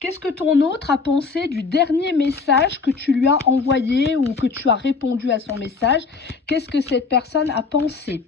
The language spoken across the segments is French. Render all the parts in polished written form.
Qu'est-ce que ton autre a pensé du dernier message que tu lui as envoyé ou que tu as répondu à son message? Qu'est-ce que cette personne a pensé?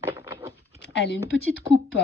Allez, une petite coupe.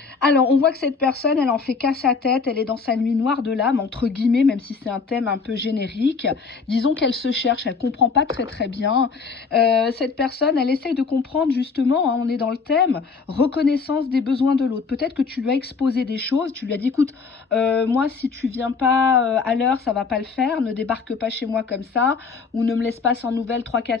Alors, on voit que cette personne, elle en fait qu'à sa tête, elle est dans sa nuit noire de l'âme, entre guillemets, même si c'est un thème un peu générique. Disons qu'elle se cherche, elle comprend pas très bien. Cette personne, elle essaye de comprendre justement, hein, on est dans le thème, reconnaissance des besoins de l'autre. Peut-être que tu lui as exposé des choses, tu lui as dit, écoute, moi, si tu viens pas à l'heure, ça va pas le faire, ne débarque pas chez moi comme ça, ou ne me laisse pas sans nouvelles 3-4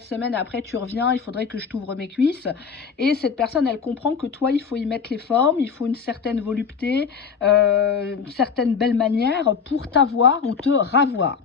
semaines, et après tu reviens, il faudrait que je t'ouvre mes cuisses. Et cette personne, elle comprend que toi, il faut y mettre les formes, il faut une certaine volupté, une certaine belle manière pour t'avoir ou te ravoir.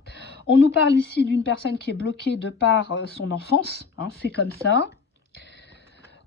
On nous parle ici d'une personne qui est bloquée de par son enfance, hein, c'est comme ça.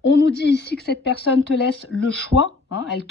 On nous dit ici que cette personne te laisse le choix, hein, elle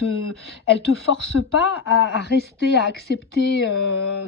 te force pas à rester, à accepter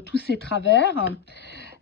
tous ses travers.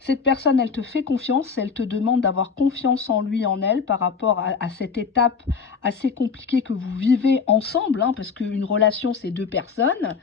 Cette personne, elle te fait confiance, elle te demande d'avoir confiance en lui, en elle, par rapport à cette étape assez compliquée que vous vivez ensemble, hein, parce qu'une relation, c'est deux personnes.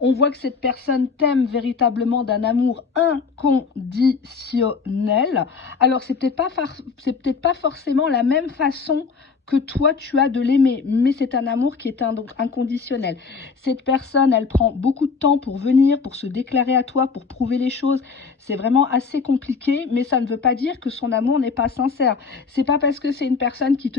On voit que cette personne t'aime véritablement d'un amour inconditionnel. Alors, c'est peut-être pas forcément la même façon que toi tu as de l'aimer, mais c'est un amour qui est donc inconditionnel. Cette personne, elle prend beaucoup de temps pour venir, pour se déclarer à toi, pour prouver les choses. C'est vraiment assez compliqué, mais ça ne veut pas dire que son amour n'est pas sincère. C'est pas parce que c'est une personne qui te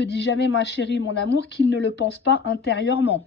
dit jamais ma chérie, mon amour, qu'il ne le pense pas intérieurement.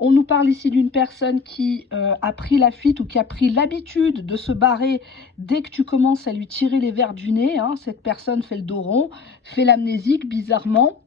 On nous parle ici d'une personne qui a pris la fuite ou qui a pris l'habitude de se barrer dès que tu commences à lui tirer les verres du nez, hein. Cette personne fait le dos rond, fait l'amnésique bizarrement.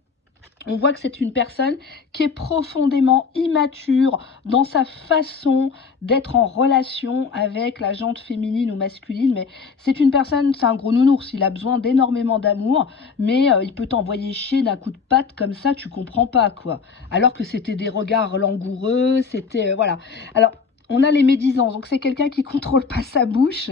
On voit que c'est une personne qui est profondément immature dans sa façon d'être en relation avec la gente féminine ou masculine. Mais c'est une personne, c'est un gros nounours, il a besoin d'énormément d'amour, mais il peut t'envoyer chier d'un coup de patte comme ça, tu comprends pas quoi. Alors que c'était des regards langoureux, c'était... voilà. Alors... On a les médisances, donc c'est quelqu'un qui contrôle pas sa bouche,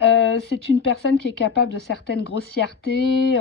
c'est une personne qui est capable de certaines grossièretés,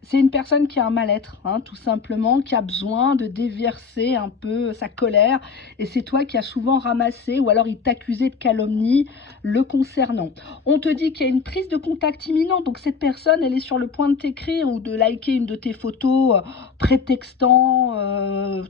c'est une personne qui a un mal-être, hein, tout simplement, qui a besoin de déverser un peu sa colère, et c'est toi qui as souvent ramassé, ou alors il t'accusait de calomnie le concernant. On te dit qu'il y a une prise de contact imminente, donc cette personne, elle est sur le point de t'écrire ou de liker une de tes photos, prétextant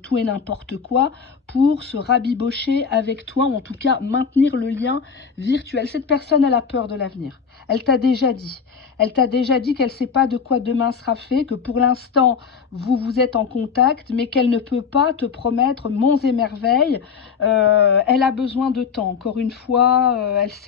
tout et n'importe quoi, pour se rabibocher avec toi, ou en tout cas maintenir le lien virtuel. Cette personne, elle a peur de l'avenir. Elle t'a déjà dit. Elle t'a déjà dit qu'elle ne sait pas de quoi demain sera fait, que pour l'instant, vous êtes en contact, mais qu'elle ne peut pas te promettre monts et merveilles. Elle a besoin de temps. Encore une fois, elle sait